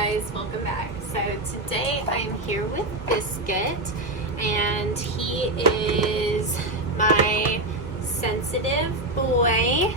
guys, welcome back. So today I'm here with Biscuit, and he is my sensitive boy.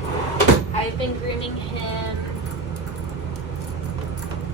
I've been grooming him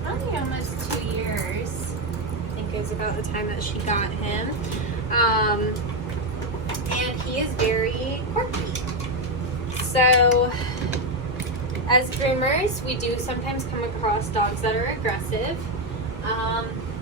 probably almost 2 years. I think it was about the time that she got him. And he is very quirky. So as groomers, we do sometimes come across dogs that are aggressive.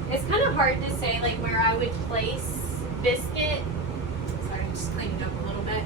It's kind of hard to say like where I would place Biscuit. Sorry, I just cleaned it up a little bit.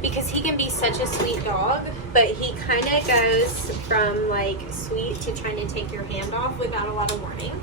Because he can be such a sweet dog, but he kind of goes from like sweet to trying to take your hand off without a lot of warning.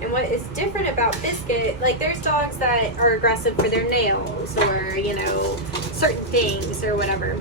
And what is different about Biscuit, like there's dogs that are aggressive for their nails or, you know, certain things or whatever.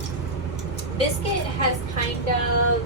Biscuit has kind of,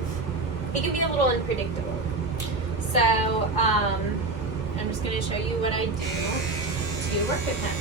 he can be a little unpredictable. So, I'm just going to show you what I do to work with him.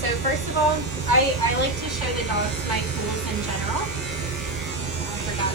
So first of all, I like to show the dogs my tools in general. I forgot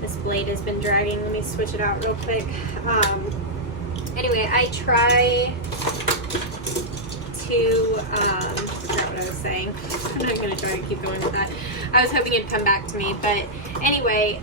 this blade has been dragging. Let me switch it out real quick. Anyway, I try to, I forgot what I was saying. I'm not going to try to keep going with that. I was hoping it'd come back to me. But anyway,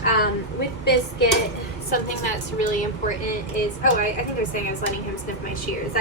with Biscuit, something that's really important is, I think I was saying I was letting him sniff my shears,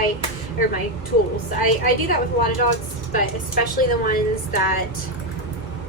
or my tools. I do that with a lot of dogs, but especially the ones that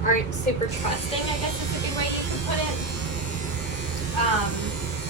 aren't super trusting, I guess is a good way you could put it.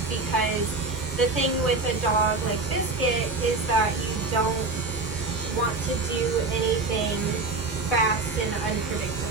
Because the thing with a dog like Biscuit is that you don't want to do anything fast and unpredictable.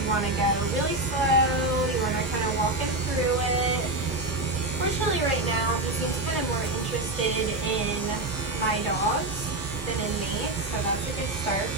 You want to go really slow, you want to kind of walk him through it. Fortunately right now, he seems kind of more interested in my dogs than in me, so that's a good start.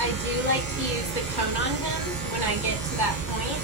I do like to use the cone on him when I get to that point,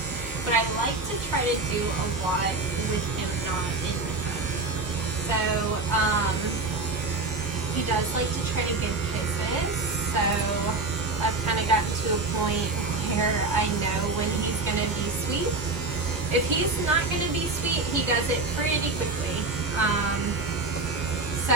but I like to try to do a lot with him not in the cone. So, he does like to try to give kisses, so I've kind of gotten to a point where I know when he's going to be sweet. If he's not going to be sweet, he does it pretty quickly. So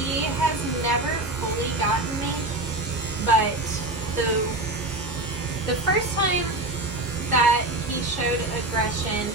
he has never fully gotten me, but the first time that he showed aggression,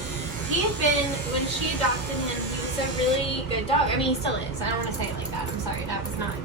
he had been, when she adopted him, he was a really good dog. I mean, he still is. I don't want to say it like that. I'm sorry. That was not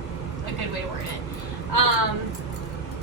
a good way to word it.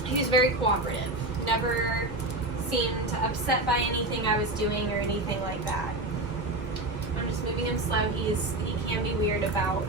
He was very cooperative. Never seemed upset by anything I was doing or anything like that. I'm just moving him slow. He can be weird about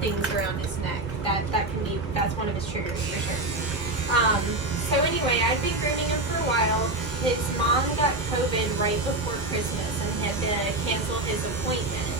things around his neck. That's one of his triggers for sure. So anyway, I've been grooming him for a while. His mom got COVID right before Christmas and had to cancel his appointment.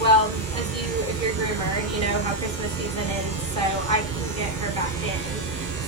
Well, if you're a groomer, you know how Christmas season is, so I couldn't get her back in.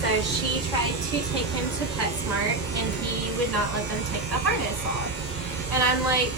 So she tried to take him to PetSmart, and he would not let them take the harness off. And I'm like,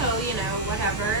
oh, you know, whatever.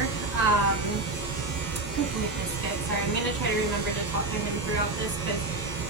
Biscuit. Sorry, I'm going to try to remember to talk to him throughout this because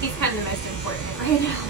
he's kind of the most important right now.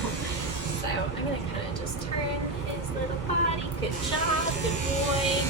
So I'm going to kind of just turn his little body. Good job, good boy.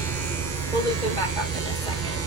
We'll loop him back up in a second.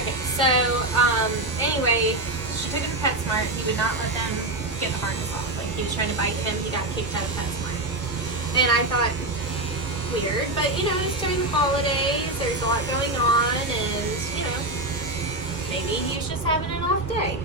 Okay, so anyway, she took him to PetSmart. He would not let them get the harness off. Like, he was trying to bite him. He got kicked out of PetSmart. And I thought, weird. But, you know, it's during the holidays. There's a lot going on. And, you know, maybe he's just having an off day.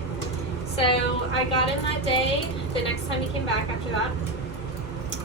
So I got him that day. The next time he came back after that.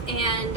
And,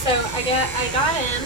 so I got him.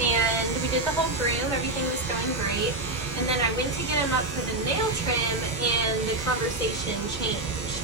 And we did the whole groom. Everything was going great. And then I went to get him up for the nail trim, and the conversation changed.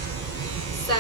So,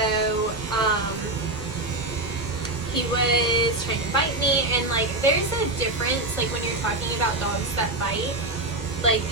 he was trying to bite me, and like, there's a difference, like, when you're talking about dogs that bite, like,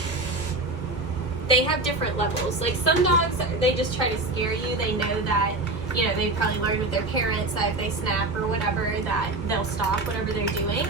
they have different levels. Like, some dogs, they just try to scare you. They know that, you know, they've probably learned with their parents that if they snap or whatever, that they'll stop whatever they're doing.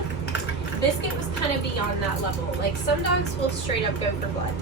Biscuit was kind of beyond that level. Like, some dogs will straight up go for blood.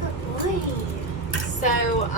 Good boy. So,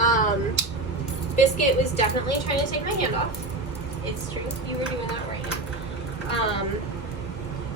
Biscuit was definitely trying to take my hand off. It's true. You were doing that right.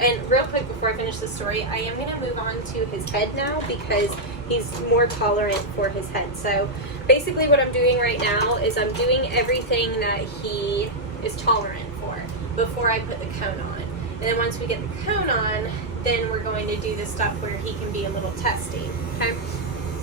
And real quick before I finish the story, I am going to move on to his head now because he's more tolerant for his head. So basically what I'm doing right now is I'm doing everything that he is tolerant for before I put the cone on. And then once we get the cone on, then we're going to do the stuff where he can be a little testy. Okay?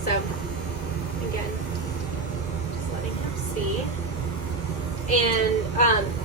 So, again, just letting him see. And,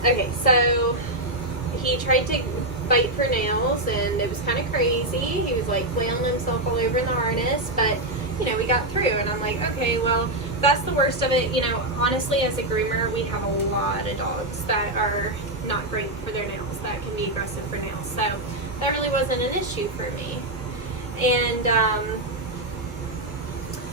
okay, so he tried to bite for nails, and it was kind of crazy. He was, like, flailing himself all over in the harness, but, you know, we got through. And I'm like, okay, well, that's the worst of it. You know, honestly, as a groomer, we have a lot of dogs that are not great for their nails, that can be aggressive for nails. So that really wasn't an issue for me. And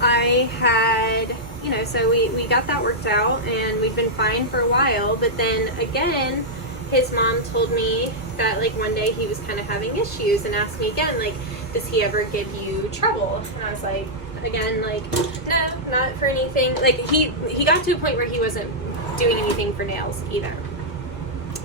I had, you know, so we got that worked out, and we've been fine for a while. But then again, his mom told me that, like, one day he was kind of having issues and asked me again, like, does he ever give you trouble? And I was like, again, like, no, not for anything. Like, he got to a point where he wasn't doing anything for nails either.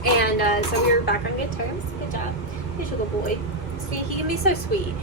And so we were back on good terms. Good job. He's a good boy. See, he can be so sweet.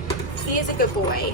He is a good boy.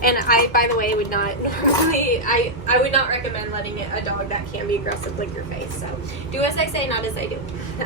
And I, by the way, would not normally, I would not recommend letting a dog that can be aggressive lick your face. So do as I say, not as I do.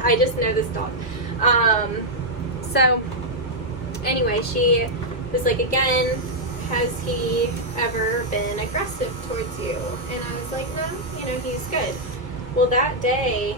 I just know this dog. So anyway, she was like, again, has he ever been aggressive towards you? And I was like, no, you know, he's good. Well, that day,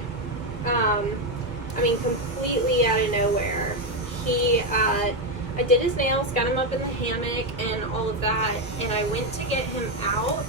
I mean, completely out of nowhere, I did his nails, got him up in the hammock and all of that, and I went to get him out,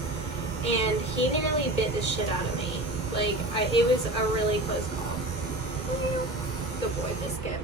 and he nearly bit the shit out of me. Like, it was a really close call. Good boy, Biscuit.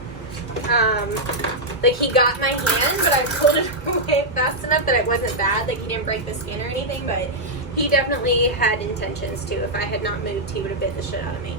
Like, he got my hand, but I pulled it away fast enough that it wasn't bad. Like, he didn't break the skin or anything, but he definitely had intentions to. If I had not moved, he would have bit the shit out of me.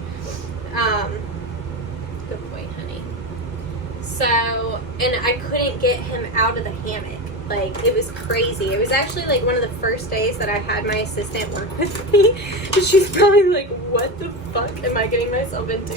Good boy, honey. So, and I couldn't get him out of the hammock. Like, it was crazy. It was actually, like, one of the first days that I had my assistant work with me. She's probably like, what the fuck am I getting myself into?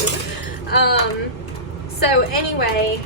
So anyway,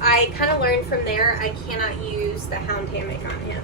I kind of learned from there I cannot use the hound hammock on him.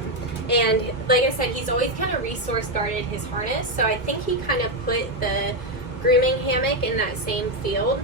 And like I said, he's always kind of resource guarded his harness. So I think he kind of put the grooming hammock in that same field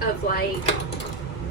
of, like,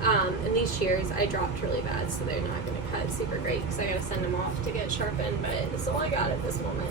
and these shears I dropped really bad, so they're not going to cut super great because I got to send them off to get sharpened, but it's all I got at this moment.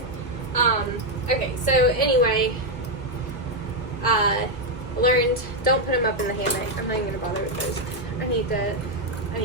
Okay, so anyway, learned don't put them up in the hammock. I'm not even going to bother with those. I need to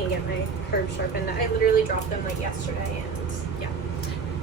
get my curb sharpened. I literally dropped them like yesterday, and yeah.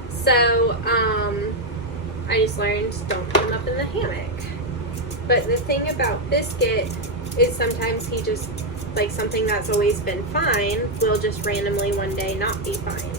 So, I just learned don't put them up in the hammock. But the thing about Biscuit is sometimes he just, like, something that's always been fine will just randomly one day not be fine.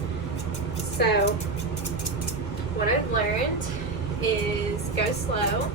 So what I've learned is go slow.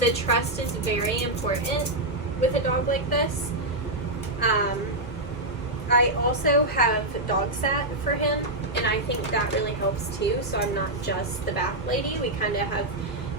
The trust is very important with a dog like this. I also have dog sat for him, and I think that really helps too. So I'm not just the bath lady. We kind of have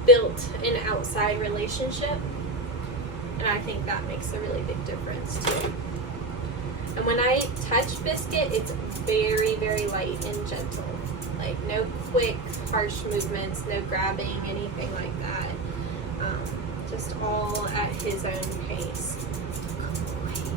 built an outside relationship, and I think that makes a really big difference too. And when I touch Biscuit, it's very, very light and gentle. Like, no quick, harsh movements, no grabbing, anything like that. Just all at his own pace.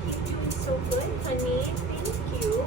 You're doing so good, honey. Thank you.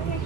Okay.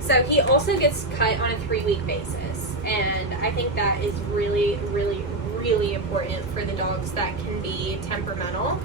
So he also gets cut on a 3-week basis, and I think that is really, really, really important for the dogs that can be temperamental,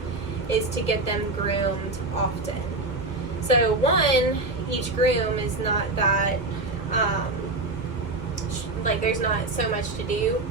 is to get them groomed often. So one, each groom is not that, like, there's not so much to do.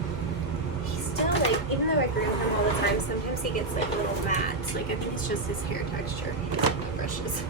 He's still, like, even though I groom him all the time, sometimes he gets, like, little mats. Like, I think it's just his hair texture. He doesn't have brushes.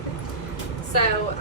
So,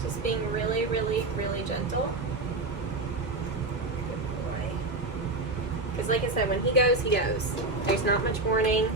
just being really, really, really gentle. Good boy. Because, like I said, when he goes, he goes. There's not much warning.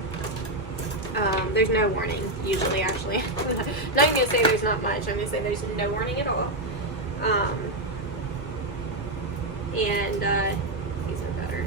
There's no warning, usually, actually. I'm not even going to say there's not much. I'm going to say there's no warning at all. and these are better.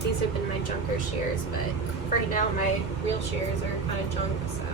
These have been my junker shears, but right now my real shears are kind of junk, so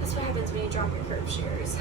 that's what happens when you drop your curved shears.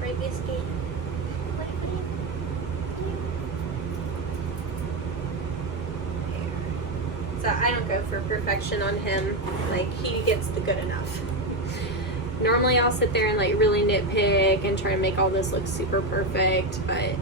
Right, Biscuit? So I don't go for perfection on him. Like, he gets the good enough. Normally I'll sit there and like really nitpick and try to make all this look super perfect, but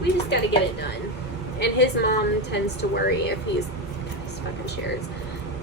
we just gotta get it done. And his mom tends to worry if he's fucking shears.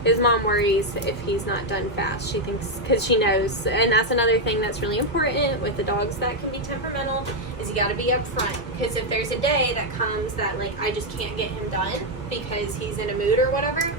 His mom worries if he's not done fast. She thinks, because she knows, and that's another thing that's really important with the dogs that can be temperamental, is you gotta be up front. Because if there's a day that comes that like I just can't get him done because he's in a mood or whatever,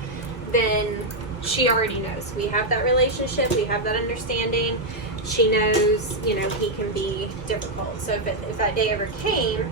then she already knows. We have that relationship, we have that understanding. She knows, you know, he can be difficult. So if that day ever came,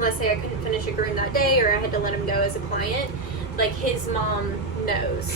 let's say I couldn't finish a groom that day or I had to let him go as a client, like his mom knows.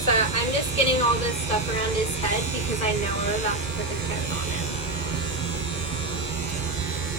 So I'm just getting all this stuff around his head because I know I'm about to put the coat on him.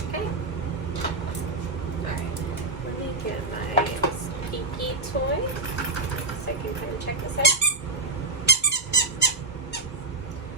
Okay. Alright. Let me get my squeaky toy so I can kind of check this out.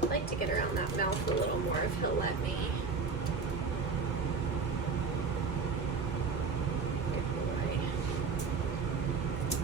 I'd like to get around that mouth a little more if he'll let me.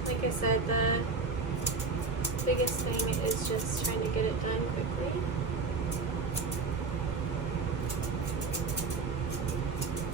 Like I said, the biggest thing is just trying to get it done quickly.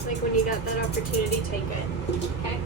Like when you got that opportunity, take it. Okay?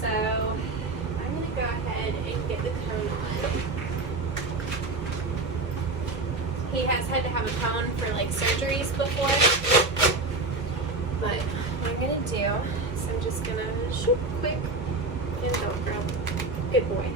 So I'm gonna go ahead and get the cone on. He has had to have a cone for like surgeries before. But what I'm gonna do is I'm just gonna shoot quick and Velcro. Good boy.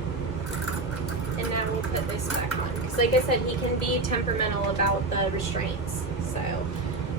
And now we'll put this back on. Because like I said, he can be temperamental about the restraints. So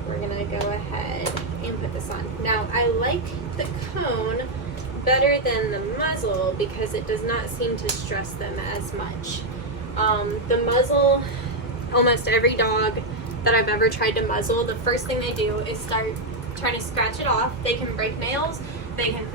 we're going to go ahead and put this on. Now, I like the cone better than the muzzle because it does not seem to stress them as much. The muzzle, almost every dog that I've ever tried to muzzle, the first thing they do is start trying to scratch it off. They can break nails. They can...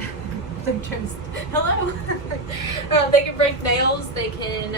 Hello. They can break nails. They can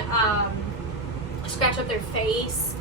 scratch up their face.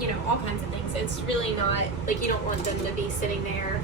You know, all kinds of things. It's really not like you don't want them to be sitting there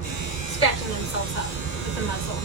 scratching themselves up with the muzzle.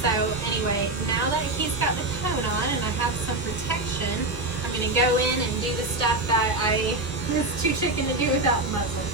So anyway, now that he's got the cone on and I have some protection, I'm gonna go in and do the stuff that I was too chicken to do without the muzzle.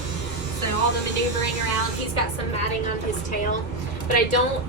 So all the maneuvering around. He's got some matting on his tail. But I don't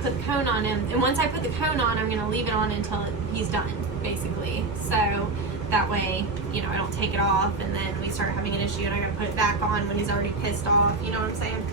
put the cone on him. And once I put the cone on, I'm going to leave it on until he's done, basically. So that way, you know, I don't take it off and then we start having an issue and I got to put it back on when he's already pissed off. You know what I'm saying?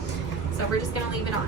So we're just going to leave it on.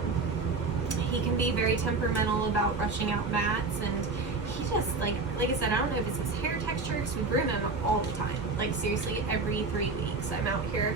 He can be very temperamental about rushing out mats. And he just, like I said, I don't know if it's his hair texture because we groom him all the time. Like, seriously, every 3 weeks I'm out here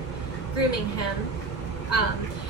grooming him.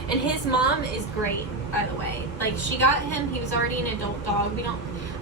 And his mom is great, by the way. Like, she got him, he was already an adult dog. I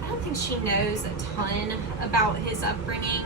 don't think she knows a ton about his upbringing.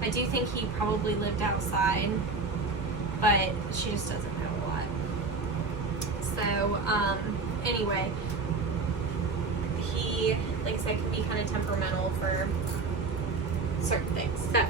I do think he probably lived outside, but she just doesn't know a lot. So, anyway, he, like I said, can be kind of temperamental for certain things. So,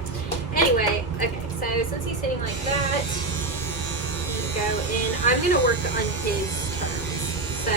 anyway, okay, so since he's sitting like that, go in. I'm going to work on his terms. So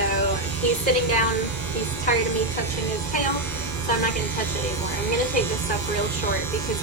he's sitting down, he's tired of me touching his tail, so I'm not going to touch it anymore. I'm going to take this stuff real short because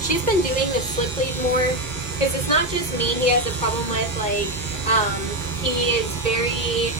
she's been doing the slip lead more because it's not just me he has a problem with. Like, he is very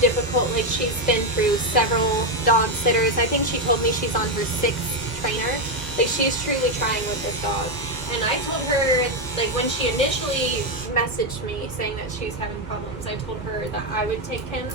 difficult. Like, she's been through several dog sitters. I think she told me she's on her 6th trainer. Like, she's truly trying with this dog. And I told her, like, when she initially messaged me saying that she was having problems, I told her that I would take him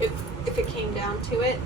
if it came down to it.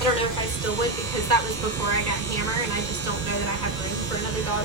I don't know if I still would because that was before I got Hammer and I just don't know that I have room for another dog.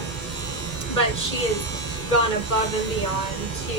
But she is gone above and beyond to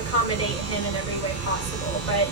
accommodate him in every way possible. But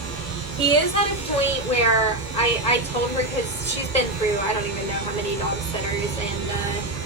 he is at a point where I told her, because she's been through, I don't even know how many dog sitters, and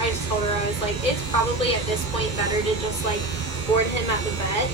I just told her, I was like, it's probably at this point better to just like board him at the vet.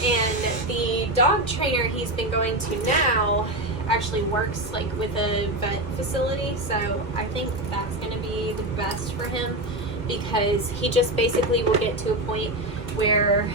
And the dog trainer he's been going to now actually works like with a vet facility, so I think that's going to be the best for him, because he just basically will get to a point where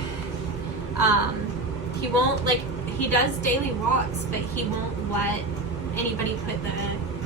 he won't, like, he does daily walks, but he won't let anybody put the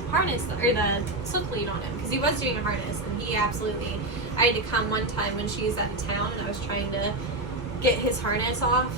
harness or the silk lead on him, because he was doing a harness, and he absolutely, I had to come one time when she was out of town and I was trying to get his harness off.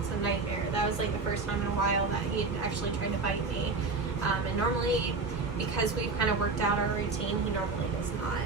It's a nightmare. That was like the first time in a while that he'd actually tried to bite me, and normally, because we've kind of worked out our routine, he normally does not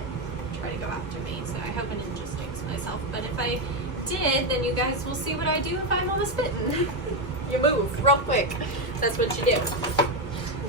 try to go after me, so I hope I didn't just jinx myself. But if I did, then you guys will see what I do if I'm almost bitten. You move real quick. That's what you do.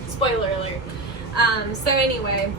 Spoiler alert. So anyway,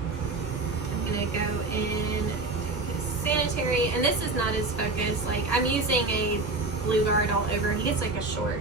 I'm gonna go in sanitary, and this is not as focused. Like, I'm using a blue guard all over. He gets like a short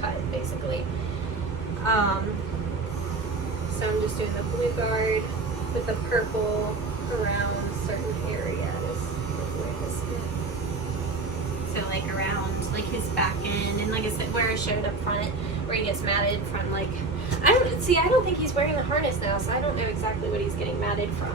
cut basically. So I'm just doing the blue guard with the purple around certain areas. So like around like his back end, and like I said, where I showed up front, where he gets matted from, like, I don't think he's wearing the harness now, so I don't know exactly what he's getting matted from.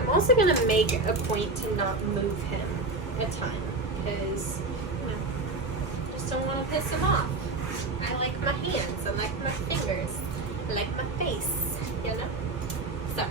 I'm also gonna make a point to not move him a ton, because I just don't want to piss him off. I like my hands, I like my fingers, I like my face, you know? So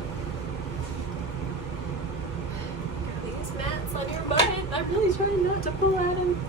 these mats on your butt. I'm really trying not to pull at him.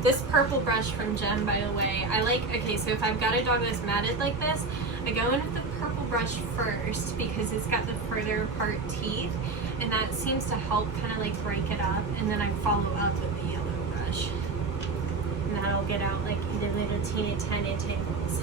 This purple brush from Jem, by the way, I like, okay, so if I've got a dog that's matted like this, I go in with the purple brush first because it's got the further apart teeth, and that seems to help kind of like break it up, and then I follow up with the yellow brush. And that'll get out like the little teeny tiny tangles.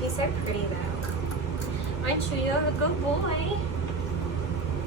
He's so pretty though. Aren't you a good boy?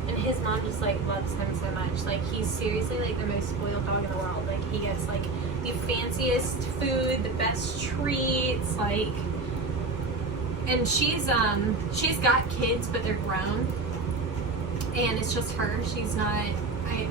And his mom just like loves him so much. Like, he's seriously like the most spoiled dog in the world. Like, he gets like the fanciest food, the best treats, like, and she's got kids, but they're grown, and it's just her. She's not, I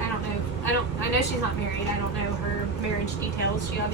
know she's not married. I don't know her marriage details. She has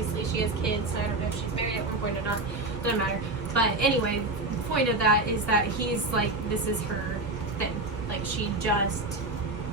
kids, so I don't know if she's married at one point or not. Doesn't matter. But anyway, the point of that is that he's like, this is her thing. Like, she just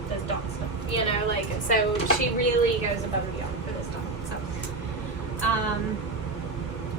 does dog stuff, you know, like, so she really goes above and beyond for this dog. So,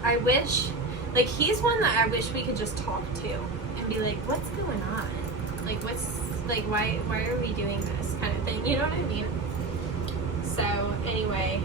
I wish, like, he's one that I wish we could just talk to and be like, what's going on? Like, why are we doing this kind of thing? You know what I mean? So, anyway,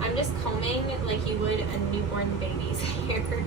I'm just combing like you would a newborn baby's hair.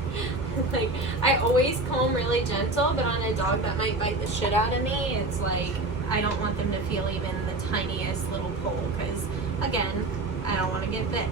Like, I always comb really gentle, but on a dog that might bite the shit out of me, it's like, I don't want them to feel even the tiniest little pull, because, again, I don't want to get bit.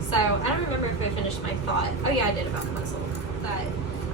So, I don't remember if I finished my thought. Oh yeah, I did, about the muzzle. That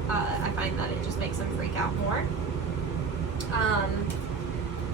I find that it just makes them freak out more.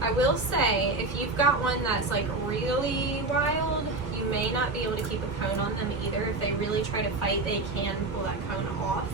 I will say, if you've got one that's like really wild, you may not be able to keep a cone on them either. If they really try to fight, they can pull that cone off.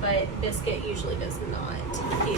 But Biscuit usually does not.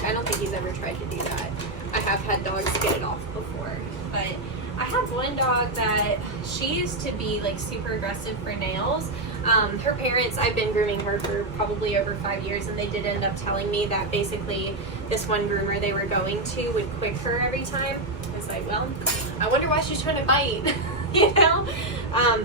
I don't think he's ever tried to do that. I have had dogs get it off before. But I have one dog that she used to be like super aggressive for nails. Her parents, I've been grooming her for probably over 5 years, and they did end up telling me that basically this one groomer they were going to would quick her every time. I was like, well, I wonder why she's trying to bite. You know?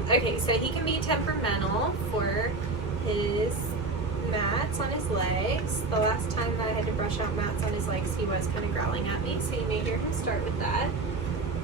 Okay, so he can be temperamental for his mats on his legs. The last time that I had to brush out mats on his legs, he was kind of growling at me, so you may hear him start with that.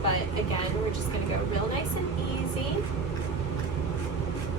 But again, we're just going to go real nice and easy,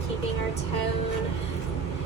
keeping our tone.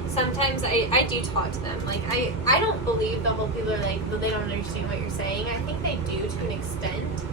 Sometimes I do talk to them. Like, I don't believe the whole people are like, they don't understand what you're saying. I think they do to an extent,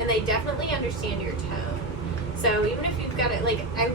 and they definitely understand your tone. So even if you've got it, like, I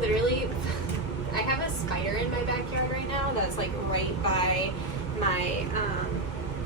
have a spider in my backyard right now that's like right by my,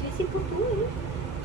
did I see poo-poo?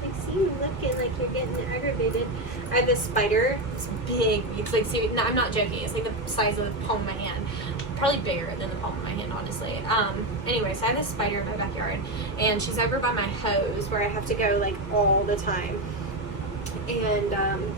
Like, see you looking like you're getting aggravated. I have this spider. It's big. It's like, see, no, I'm not joking. It's like the size of the palm of my hand. Probably bigger than the palm of my hand, honestly. Anyway, so I have this spider in my backyard, and she's over by my hose where I have to go like all the time. And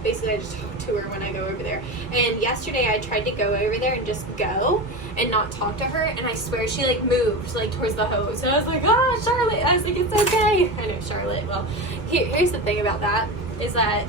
basically I just talk to her when I go over there. And yesterday I tried to go over there and just go and not talk to her, and I swear she like moved like towards the hose, and I was like, oh, Charlotte. I was like, it's okay. I know, Charlotte. Well, here's the thing about that is that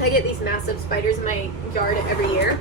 I get these massive spiders in my yard every year,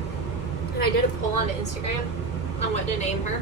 and I did a poll on Instagram on what to name her.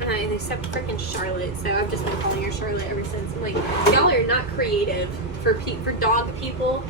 And they said freaking Charlotte, so I've just been calling her Charlotte ever since. I'm like, y'all are not creative for dog people.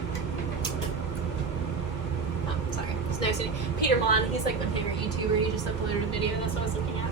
Oh, sorry. There's no Peter Milan, he's like my favorite YouTuber. He just uploaded a video. That's what I was looking at.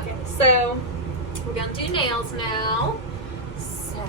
Okay, so we're gonna do nails now. So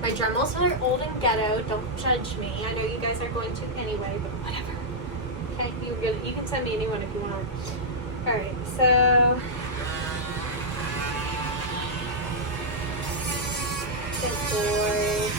my Dremels are old and ghetto. Don't judge me. I know you guys are going to anyway, but whatever. Okay, you're good. You can send me anyone if you want. Alright, so good boy.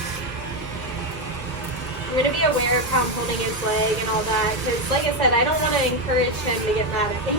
I'm going to be aware of how I'm holding his leg and all that, because like I said, I don't want to encourage him to get mad at me.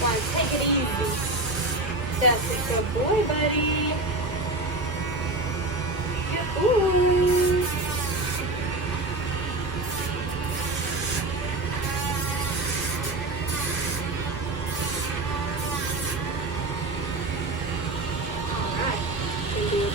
Want to take it easy. That's a good boy, buddy. Good boy.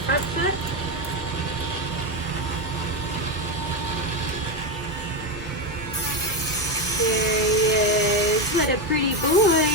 Front foot. There he is. What a pretty boy.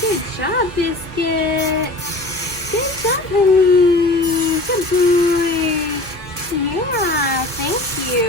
Good job, Biscuit. Good job, honey. Good boy. Yeah, thank you.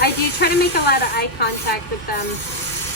I do try to make a lot of eye contact with them,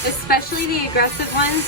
especially the aggressive ones,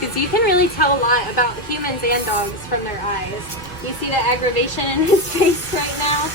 because you can really tell a lot about humans and dogs from their eyes. You see the aggravation in his face right now?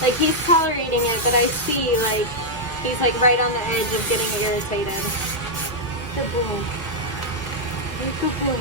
Like, he's tolerating it, but I see, like, he's, like, right on the edge of getting irritated. Good boy. Good boy.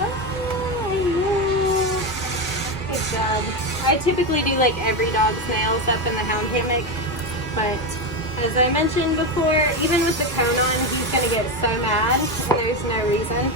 Oh, I know. Good job. I typically do, like, every dog's nails up in the hound hammock, but as I mentioned before, even with the cone on, he's going to get so mad, and there's no reason.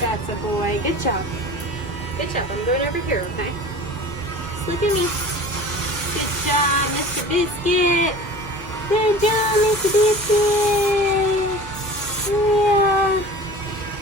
That's a boy. Good job. Good job. I'm going over here, okay? Just look at me. Good job, Mr. Biscuit. Good job, Mr. Biscuit. Yeah.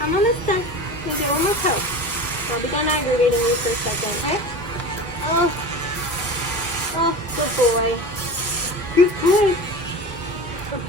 I'm almost done. We'll do one more coat. I'll be done aggravating you for a second, okay? Oh. Oh, good boy. Good boy.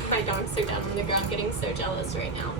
My dogs are down on the ground getting so jealous right now.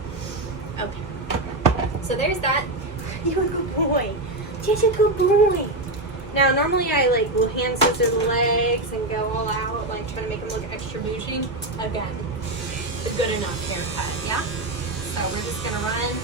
Okay. So there's that. You're a good boy. You're a good boy. Now, normally I like will hand scissor the legs and go all out, like trying to make them look extra bougie. Again, a good enough haircut, yeah? So we're just gonna run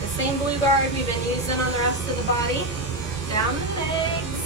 the same blue guard we've been using on the rest of the body. Down the legs.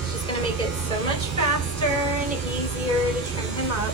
It's just gonna make it so much faster and easier to trim him up.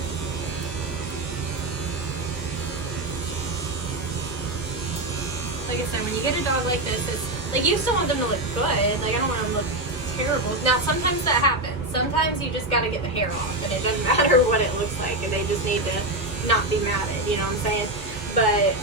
Like I said, when you get a dog like this, it's like you still want them to look good. Like I don't want them to look terrible. Now sometimes that happens. Sometimes you just gotta get the hair off, and it doesn't matter what it looks like, and they just need to not be matted. You know what I'm saying? But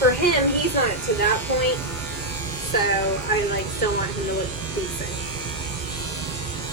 for him, he's not to that point, so I like still want him to look decent.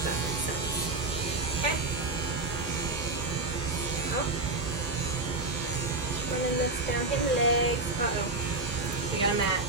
If that makes sense. Okay. Oh. Running this down his legs. Uh-oh. We got a mat.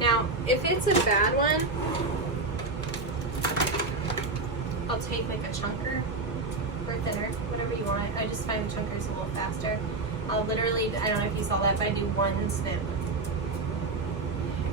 Now, if it's a bad one, I'll take like a chunker or thinner, whatever you want. I just find the chunkers a little faster. I'll literally, I don't know if you saw that, but I do one snip.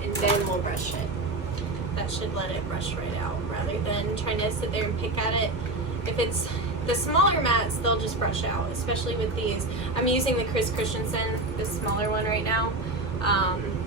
And then we'll brush it. That should let it brush right out rather than trying to sit there and pick at it. If it's the smaller mats, they'll just brush out, especially with these. I'm using the Chris Christensen, the smaller one right now.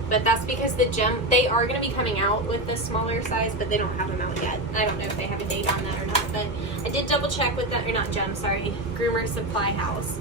But that's because the gem, they are going to be coming out with the smaller size, but they don't have them out yet. I don't know if they have a date on that or not, but I did double check with that, or not Gem, sorry, Groomer Supply House.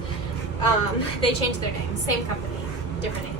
They changed their name. Same company, different name.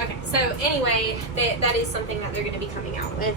Okay, so anyway, that is something that they're going to be coming out with,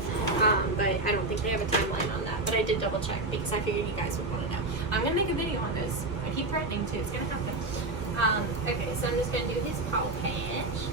but I don't think they have a timeline on that. But I did double check because I figured you guys would want to know. I'm going to make a video on this. I keep threatening to. It's going to happen. Okay, so I'm just going to do his paw patch.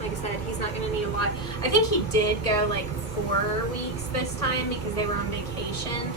Like I said, he's not going to need a lot. I think he did go like 4 weeks this time because they were on vacation,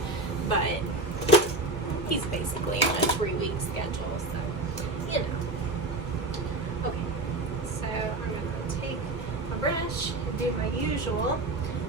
but he's basically on a 3-week schedule, so, you know. Okay, so I'm going to take a brush and do my usual.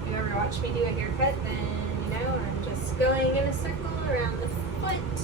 If you ever watch me do a haircut, then you know I'm just going in a circle around the foot.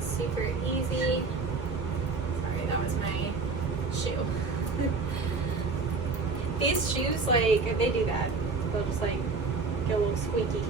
Super easy. Sorry, that was my shoe. These shoes, like, they do that. They'll just, like, get a little squeaky.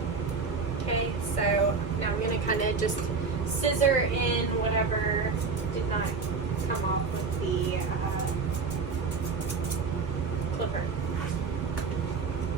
Okay, so now I'm going to kind of just scissor in whatever did not come off with the clipper.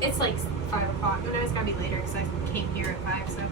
It's like 5 o'clock. I know it's got to be later because I came here at 5, so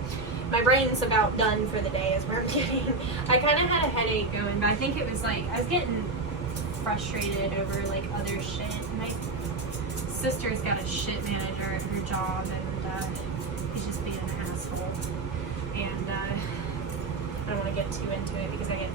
my brain's about done for the day is where I'm getting. I kind of had a headache going, but I think it was like, I was getting frustrated over like other shit. My sister's got a shit manager at her job, and he's just being an asshole. And I don't want to get too into it because I get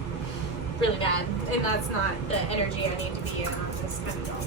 really mad, and that's not the energy I need to be in on this kind of job.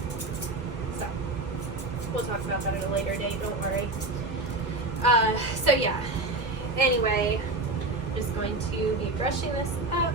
So we'll talk about that at a later date. Don't worry. So yeah. Anyway, just going to be brushing this up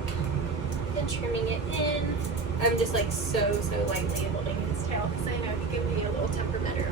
and trimming it in. I'm just like so lightly holding his tail because I know he can be a little temperamental.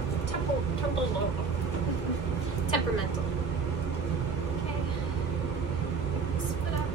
Temperamental. Okay. Split up.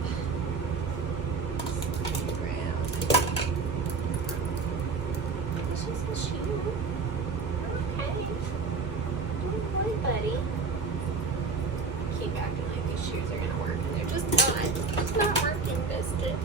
Around. She's a shoe. Okay. Don't worry, buddy. Keep acting like these shoes are gonna work, and they're just not. It's not working, Biscuit.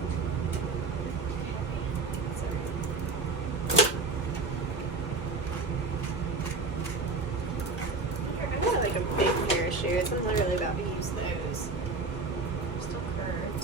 I'm literally about to use those. They're still curved.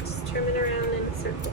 Just trim it around in a circle.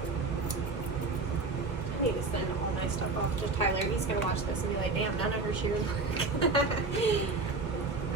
I need to send all my stuff off to Tyler. He's gonna watch this and be like, damn, none of her shoes work.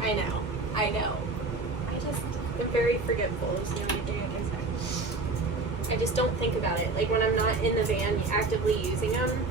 I know. I just am very forgetful is the only thing I can say. I just don't think about it. Like when I'm not in the van actively using them,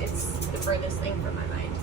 it's the furthest thing from my mind.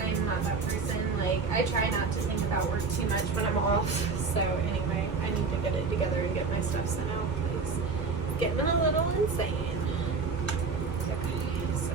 I'm not that person. Like, I try not to think about work too much when I'm off. So, anyway, I need to get it together and get my stuff sent out. It's getting a little insane. Okay, so, I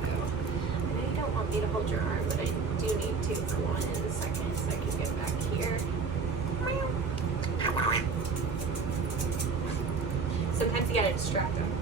know you don't want me to hold your arm, but I do need to for 1 second so I can get back here. Sometimes you gotta distract them.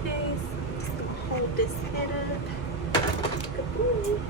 Okay, so I'm gonna hold this head up. Good boy.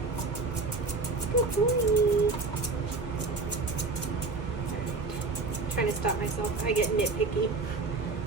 Trying to stop myself. I get nitpicky.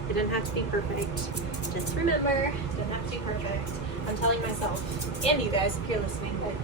It doesn't have to be perfect. Just remember, it doesn't have to be perfect. I'm telling myself, and you guys if you're listening, but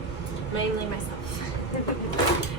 mainly myself.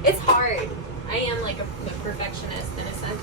It's hard. I am like a perfectionist in a sense.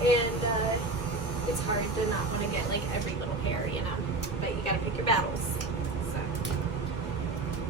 And it's hard to not want to get like every little hair, you know. But you gotta pick your battles.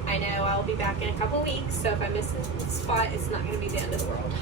I know I'll be back in a couple weeks, so if I miss a spot, it's not going to be the end of the world.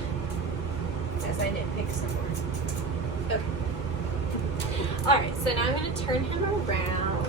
As I nitpick some more. Okay. Alright, so now I'm going to turn him around.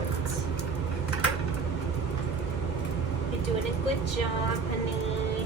You're doing a good job, honey.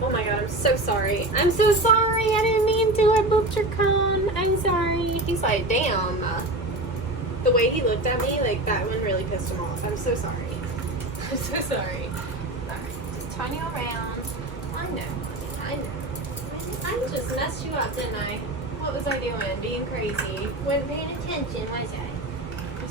Oh my god, I'm so sorry. I'm so sorry. I didn't mean to. I booped your con. I'm sorry. He's like, damn. The way he looked at me, like, that one really pissed him off. I'm so sorry. I'm so sorry. Alright, just turn you around. I know. I just messed you up, didn't I? What was I doing? Being crazy. Wasn't paying attention, was I?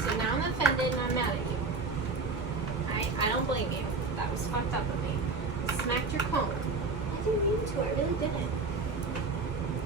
So now I'm offended and I'm mad at you. I don't blame you. That was fucked up of me. I smacked your comb. I didn't mean to. I really didn't.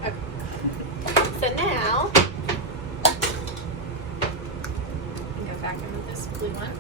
Okay. So now... back in with this blue one.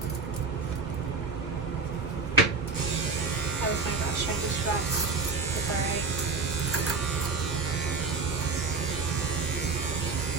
That was my brush. I just that. It's alright.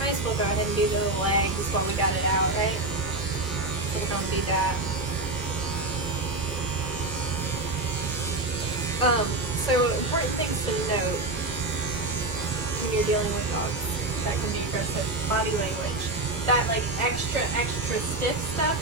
Might as well go ahead and do the legs while we got it out, right? So we don't do that. So important things to note when you're dealing with dogs that can be aggressive. Body language. That like extra stiff stuff,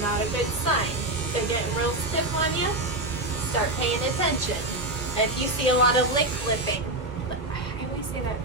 not a good sign. They're getting real stiff on you. Start paying attention. If you see a lot of lip flipping, I always say that,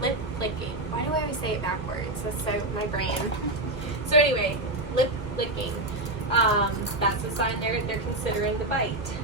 lip licking. Why do I always say it backwards? That's so my brain. So anyway, lip licking. That's a sign they're considering the bite.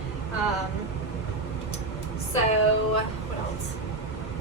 So what else?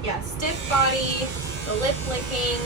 Yeah, stiff body, the lip licking.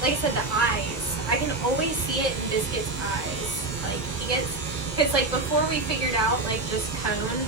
Like I said, the eyes. I can always see it in Biscuit's eyes. Like he gets, because like before we figured out like just cone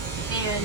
and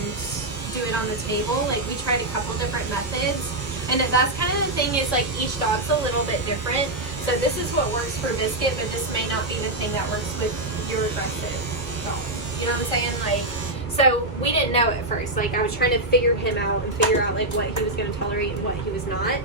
do it on the table, like we tried a couple different methods, and that's kind of the thing is like each dog's a little bit different. So this is what works for Biscuit, but this may not be the thing that works with your aggressive dog. You know what I'm saying? Like, so we didn't know at first. Like I was trying to figure him out and figure out like what he was going to tolerate and what he was not.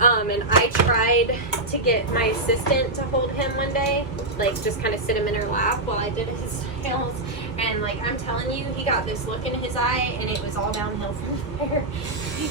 And I tried to get my assistant to hold him one day, like just kind of sit him in her lap while I did his nails. And like I'm telling you, he got this look in his eye, and it was all downhill from there.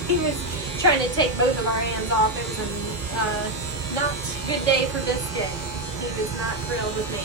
He was trying to take both of our hands off. It was a not good day for Biscuit. He was not thrilled with me.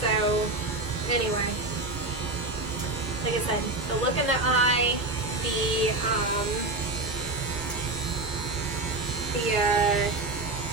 So anyway, like I said, the look in the eye, the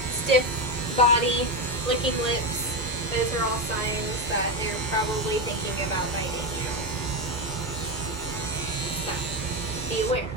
stiff body, licking lips, those are all signs that they're probably thinking about biting you. So, be aware.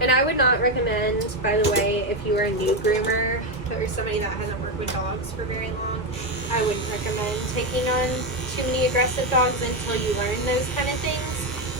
And I would not recommend, by the way, if you are a new groomer or somebody that hasn't worked with dogs for very long, I wouldn't recommend taking on too many aggressive dogs until you learn those kind of things,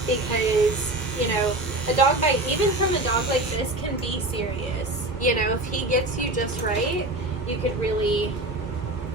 because, you know, a dog bite, even from a dog like this, can be serious. You know, if he gets you just right, you could really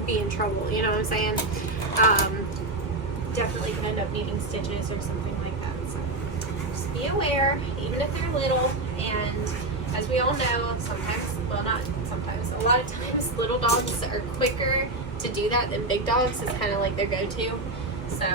be in trouble, you know what I'm saying? Definitely could end up needing stitches or something like that. So just be aware, even if they're little. And as we all know, sometimes, well, not sometimes, a lot of times little dogs are quicker to do that than big dogs. It's kind of like their go-to. So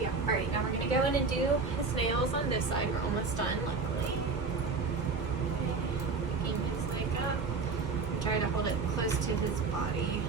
yeah, all right, now we're gonna go in and do his nails on this side. We're almost done, luckily. Picking his leg up. Try to hold it close to his body.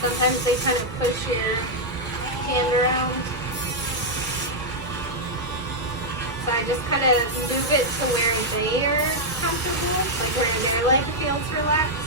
Sometimes they kind of push your hand around. So I just kind of move it to where they're comfortable, like where their leg feels relaxed.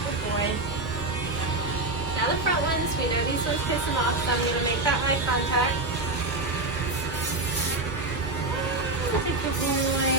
Good boy. Now the front ones, we know these ones piss them off, so I'm going to make that eye contact. Good boy.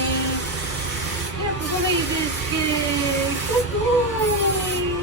Good boy, Biscuit. Good boy.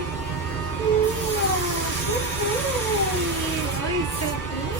Good boy. Oh, he's so handsome.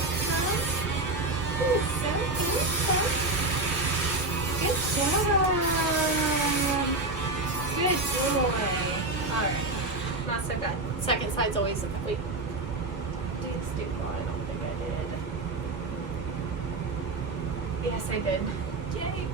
He's so handsome. Good job. Good boy. Alright. Not so good. Second side's always, wait. Did I stick on? I don't think I did. Yes, I did. Yay.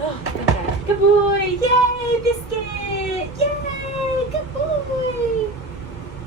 Oh, okay. Good boy. Yay, Biscuit. Yay. Good boy.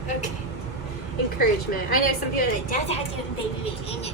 Okay. Encouragement. I know some people are like, don't do it, baby.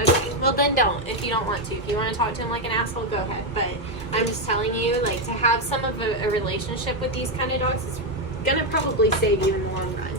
Okay. Well, then don't if you don't want to. If you want to talk to him like an asshole, go ahead. But I'm just telling you, like, to have some of a relationship with these kind of dogs is going to probably save you in the long run.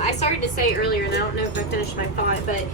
I started to say earlier, and I don't know if I finished my thought, but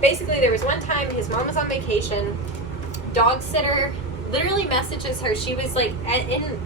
basically there was one time his mom was on vacation. Dog sitter literally messages her. She was like in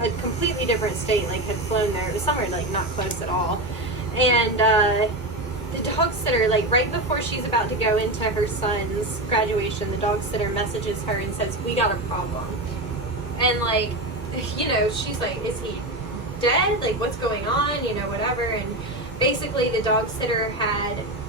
a completely different state, like had flown there. It was somewhere like not close at all. And the dog sitter, like right before she's about to go into her son's graduation, the dog sitter messages her and says, "We got a problem." And like, you know, she's like, "Is he dead? Like, what's going on?" You know, whatever. And basically the dog sitter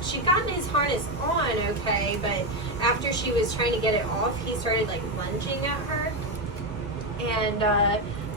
she'd gotten his harness on okay, but after she was trying to get it off, he started like lunging at her, and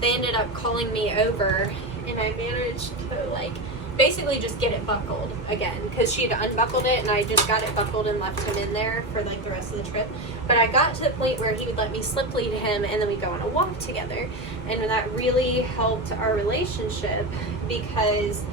they ended up calling me over, and I managed to like basically just get it buckled again, because she'd unbuckled it and I just got it buckled and left him in there for like the rest of the trip. But I got to the point where he would let me slip lead him, and then we'd go on a walk together, and that really helped our relationship, because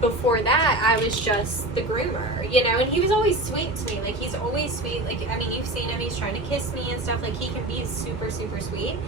before that, I was just the groomer, you know, and he was always sweet to me. Like, he's always sweet. Like, I mean, you've seen him, he's trying to kiss me and stuff. Like, he can be super, super sweet.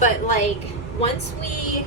But, like, once we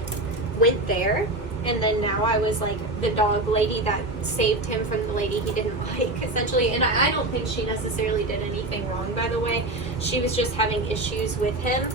went there, and then now I was, like, the dog lady that saved him from the lady he didn't like, essentially. And I don't think she necessarily did anything wrong, by the way. She was just having issues with him.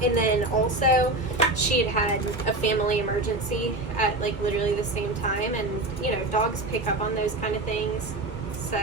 And then also, she had a family emergency at, like, literally the same time. And, you know, dogs pick up on those kind of things. So,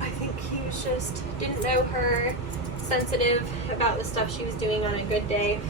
I think he was just, didn't know her, sensitive about the stuff she was doing on a good day.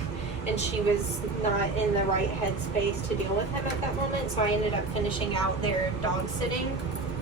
And she was not in the right headspace to deal with him at that moment. So I ended up finishing out their dog sitting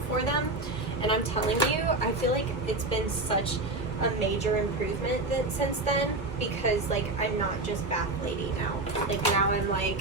for them. And I'm telling you, I feel like it's been such a major improvement since then, because like I'm not just bath lady now. Like now I'm like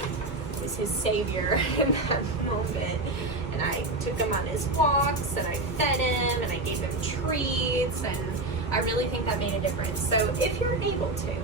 his savior in that moment. And I took him on his walks, and I fed him, and I gave him treats, and I really think that made a difference. So if you're able to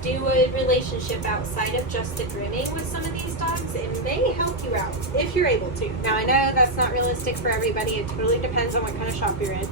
do a relationship outside of just the grooming with some of these dogs, it may help you out if you're able to. Now I know that's not realistic for everybody. It totally depends on what kind of shop you're in.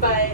But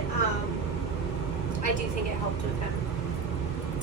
I do think it helped with him.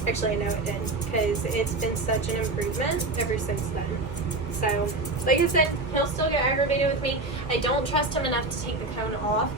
Actually, I know it did, because it's been such an improvement ever since then. So, like I said, he'll still get aggravated with me. I don't trust him enough to take the cone off.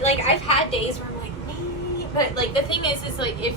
Like, I've had days where I'm like, nee. But, like, the thing is like, if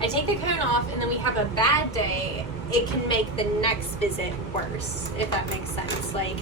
I take the cone off and then we have a bad day, it can make the next visit worse, if that makes sense. Like,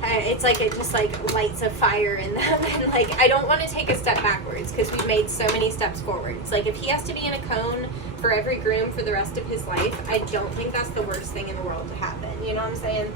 it's like it just like lights a fire in them, and like I don't want to take a step backwards, because we've made so many steps forwards. Like, if he has to be in a cone for every groom for the rest of his life, I don't think that's the worst thing in the world to happen. You know what I'm saying?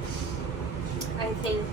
I think,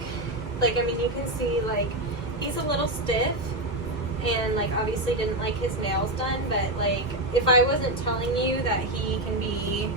like, I mean, you can see like he's a little stiff, and like obviously didn't like his nails done, but like if I wasn't telling you that he can be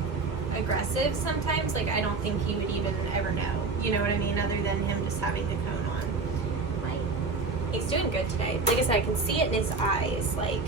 aggressive sometimes, like I don't think he would even ever know, you know what I mean, other than him just having the cone on. Like, he's doing good today. Like I said, I can see it in his eyes. Like,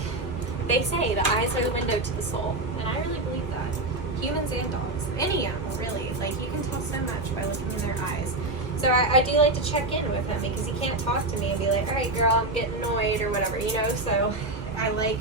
they say the eyes are the window to the soul, and I really believe that. Humans and dogs, any animal really, like you can tell so much by looking in their eyes. So I do like to check in with him, because he can't talk to me and be like, all right girl, I'm getting annoyed or whatever, you know. So I like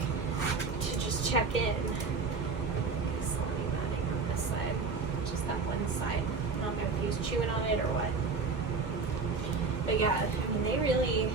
to just check in. Side. I don't know if he was chewing on it or what. But yeah, I mean, they really,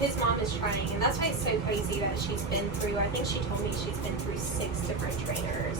his mom is trying, and that's why it's so crazy that she's been through, I think she told me she's been through 6 different trainers,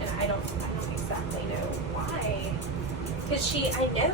and I don't exactly know why. Because I know,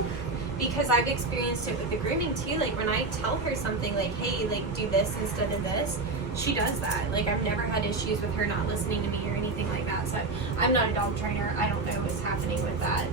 because I've experienced it with the grooming too. Like, when I tell her something like, hey, like, do this instead of this, she does that. Like, I've never had issues with her not listening to me or anything like that. So I'm not a dog trainer. I don't know what's happening with that.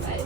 But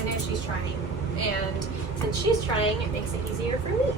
I know she's trying. And since she's trying, it makes it easier for me.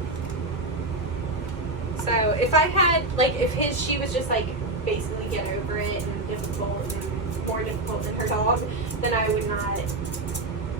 So if I had, like, she was just like, basically get over it and difficult and more difficult than her dog, then I would not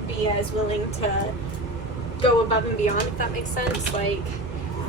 be as willing to go above and beyond, if that makes sense. Like,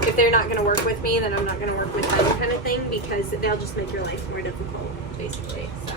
if they're not going to work with me, then I'm not going to work with them, kind of thing, because they'll just make your life more difficult, basically. So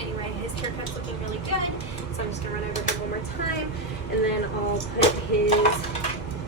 anyway, his haircut's looking really good, so I'm just going to run over him one more time, and then I'll put his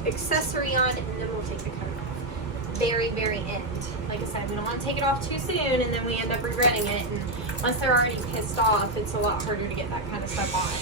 accessory on, and then we'll take the coat off. Very, very end. Like I said, we don't want to take it off too soon, and then we end up regretting it, and once they're already pissed off, it's a lot harder to get that kind of stuff on,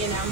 you know?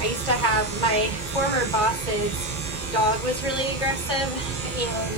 I used to have my former boss's dog was really aggressive, and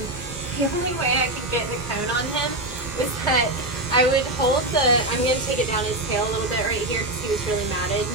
the only way I could get the cone on him was that I would hold I'm going to take it down his tail a little bit right here, because he was really matted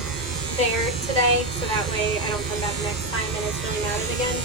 there today, so that way I don't come back next time and it's really matted again,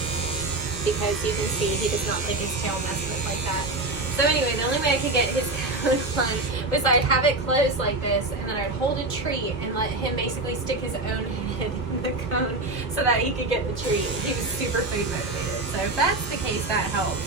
because you can see he does not like his tail messed with like that. So anyway, the only way I could get his cone on was I'd have it closed like this, and then I'd hold a treat and let him basically stick his own head in the cone so that he could get the treat. He was super food motivated. So if that's the case, that helps.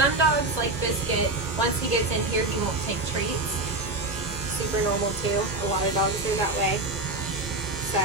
Some dogs, like Biscuit, once he gets in here, he won't take treats. Super normal too. A lot of dogs are that way. So,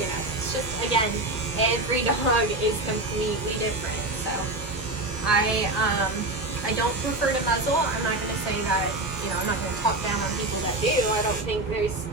you know, it's just, again, every dog is completely different. So, I don't prefer to muzzle. I'm not going to say that, you know, I'm not going to talk down on people that do. I don't think there's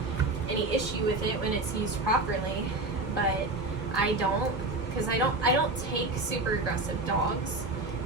any issue with it when it's used properly. But I don't, because I don't take super aggressive dogs.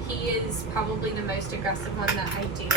He is probably the most aggressive one that I do.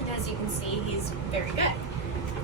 And as you can see, he's very good.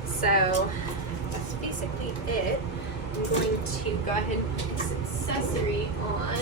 So that's basically it. I'm going to go ahead and put this accessory on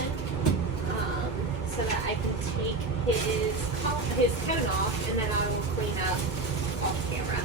so that I can take his coat off, and then I will clean up off camera.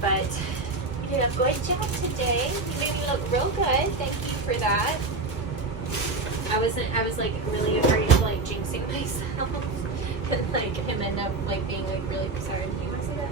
But you did a good job today. You made me look real good. Thank you for that. I was like really afraid of like jinxing myself and like him end up like being like really sorry. Do you want to see that?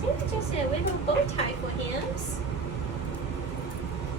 See, just a little bow tie for him.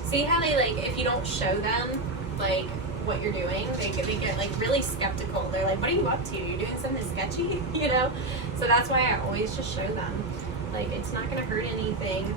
See how they like, if you don't show them like what you're doing, they get like really skeptical. They're like, what are you up to? You're doing something sketchy, you know? So that's why I always just show them. Like, it's not gonna hurt anything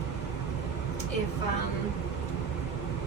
if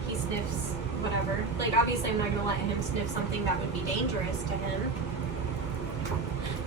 he sniffs whatever. Like, obviously I'm not gonna let him sniff something that would be dangerous to him.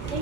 There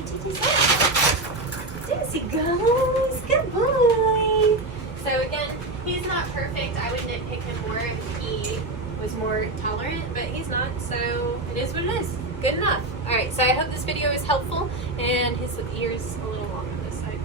he goes. Good boy. So again, he's not perfect. I would nitpick him more if he was more tolerant, but he's not, so it is what it is. Good enough. Alright, so I hope this video is helpful, and his ear's a little long on this side.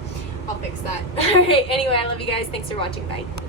I'll fix that. Alright, anyway, I love you guys. Thanks for watching. Bye.